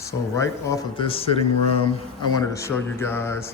So right off of this sitting room, I wanted to show you guys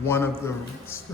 one of the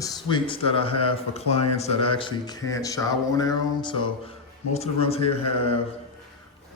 suites that I have for clients that actually can't shower on their own. So most of the rooms here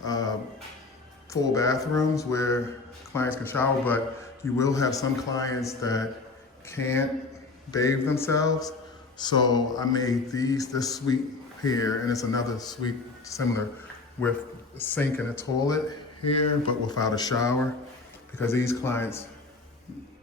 have full bathrooms where clients can shower, but you will have some clients that can't bathe themselves. So I made this suite here, and it's another suite similar with a sink and a toilet here, but without a shower, because these clients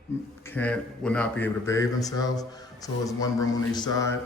will not be able to bathe themselves. So it's one room on each side.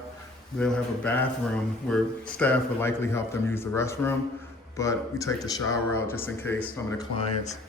They'll have a bathroom where staff will likely help them use the restroom, but we take the shower out just in case some of the clients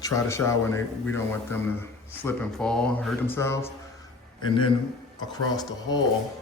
try to shower and we don't want them to slip and fall, hurt themselves. And then across the hall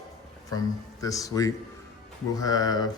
from this suite, we'll have,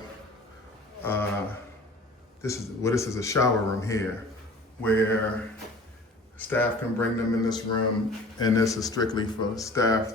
this is a shower room here, where staff can bring them in this room, and this is strictly for staff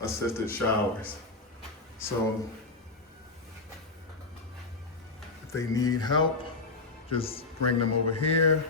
assisted showers. So if they need help, just bring them over here.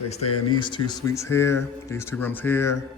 They stay in these two suites here, these two rooms here,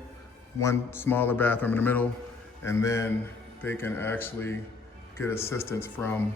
one smaller bathroom in the middle, and then they can actually get assistance from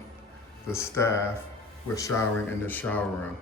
the staff with showering in the shower room.